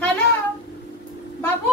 Hello বাবু,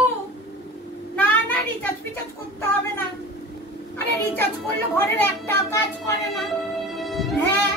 না না recharge ফিচার্জ করতে হবে না। আরে রিচার্জ করলে ঘরের একটা কাজ করে না। হ্যাঁ,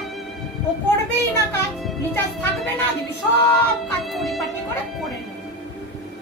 ও করবেই না কাজ। রিচার্জ থাকবে না যদি সব কাজ পরিপাটি করে করে নেবে,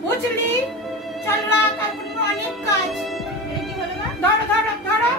বুঝলি? চল রাখ, আর অনেক কাজ। কি হলো না? ধরো ধরো ধরো,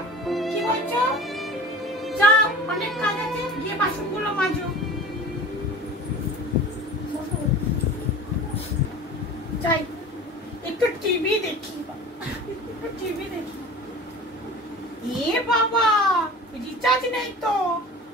কি বলছো? যাও, অনেক কাজ আছে, গিয়ে বাসনগুলো মাজো। যাই, একটু টিভি দেখি। টিভি দেখি। এ বাবা, রিচার্জ নেই তো।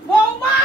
বৌমা,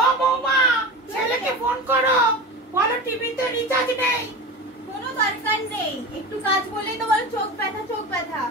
ও বৌমা, ছেলেকে ফোন করো, বলো টিভিতে রিচার্জ নেই। কোনো দরকার নেই, একটু কাজ বলেই তো বলো চোখ ব্যথা চোখ ব্যথা।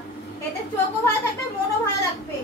এতে চোখও ভালো থাকবে, মনও ভালো লাগবে,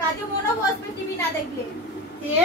কাজে মনও বসবে টিভি না দেখলে।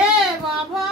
এ বাবা